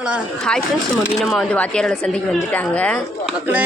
Hi friends, நம்ம மீனம்மா வந்து வாத்தியாரோட சந்தைக்கு வந்துட்டாங்க. மக்களே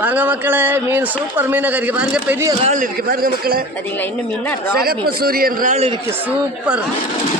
வாங்க மக்களே, மீன் சூப்பர் மீனாக இருக்குது பாருங்க. பெரிய இறால் இருக்குது பாருங்க மக்களே. பார்த்தீங்களா? இன்னும் மீனா சிகப்பு சூரியன் இறால் இருக்குது, சூப்பர்.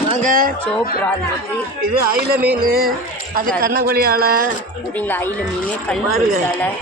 வாங்க, சோப்பு இறால் இருக்குது. இது அயில மீன், அது கண்ணங்கொழி ஆலை. பார்த்தீங்களா? அயில மீன் கண்ணு ஆலை.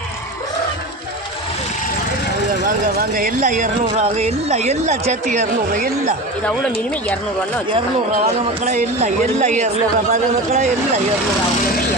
வாங்க வாங்க வாங்க, எல்லாம் 200 வாங்க, எல்லாம் சேர்த்து 200 எல்லாம். இது அவ்வளோ மீனுமே 200 200 வாங்க மக்களே, எல்லாம் 200 பாருங்க மக்களே, எல்லாம் 200.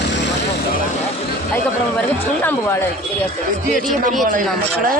அதுக்கப்புறம் பாருங்க சுண்ணாம்பு வாழை இருக்குது, பெரிய பெரிய சுண்ணாம்பு வாழை.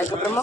அதுக்கப்புறமா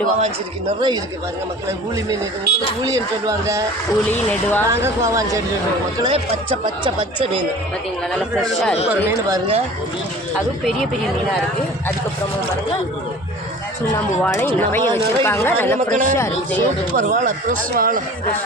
கோவாஞ்சிருக்கு, நிறைய இருக்கு பாருங்க மக்களே. ஊளி மீன் இருக்குது, ஊழின்னு சொல்லுவாங்க. ஊளி நெடுவாங்க கோவாஞ்சேன்னு சொல்லுவாங்க மக்களே. பச்சை பச்சை பச்சை மீன் பார்த்தீங்களா? நல்லா ஃப்ரெஷ்ஷாக இருக்குது ஒரு மீன் பாருங்க. அதுவும் பெரிய பெரிய மீனாக இருக்குது. அதுக்கப்புறமா பாருங்க சுண்ணாம்பு வாழை நிறைய வச்சுருக்காங்க, நல்லா ஃப்ரெஷ்ஷாக இருக்குது. சூப்பர் வாழை, ஃப்ரெஷ்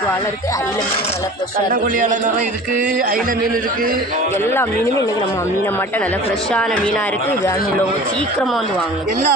வாழை இருக்குது. அயில மீன் நல்லா ஃப்ரெஷ்ஷாக, கண்ணங்கொழி ஆலை நிறைய இருக்குது, அயில மீன் இருக்குது. எல்லா மீனுமே இன்றைக்கி நம்ம மீனை மட்டும் நல்லா ஃப்ரெஷ்ஷான மீனாக இருக்குது. இது உள்ளவங்க சீக்கிரமாக வந்து வாங்க. எல்லா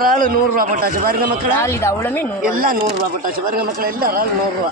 இறாலும் 100 ரூபா போட்டாச்சு பாருங்க மக்களே. இது அவ்வளோமே எல்லாம் 100 ரூபா போட்டாச்சு பாருங்க மக்களே. எல்லா இறாலும் 100 ரூபா,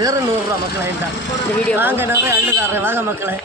வெறும் 100 ரூபா மக்களே. எல்லாம் இந்த வீடியோ வாங்க, நிறைய அள்ளுக்காரன் வாங்க மக்களே.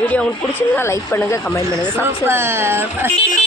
வீடியோ உங்களுக்கு பிடிச்சிருந்தா லைக் பண்ணுங்கள், கமெண்ட் பண்ணுங்கள். சூப்பர்.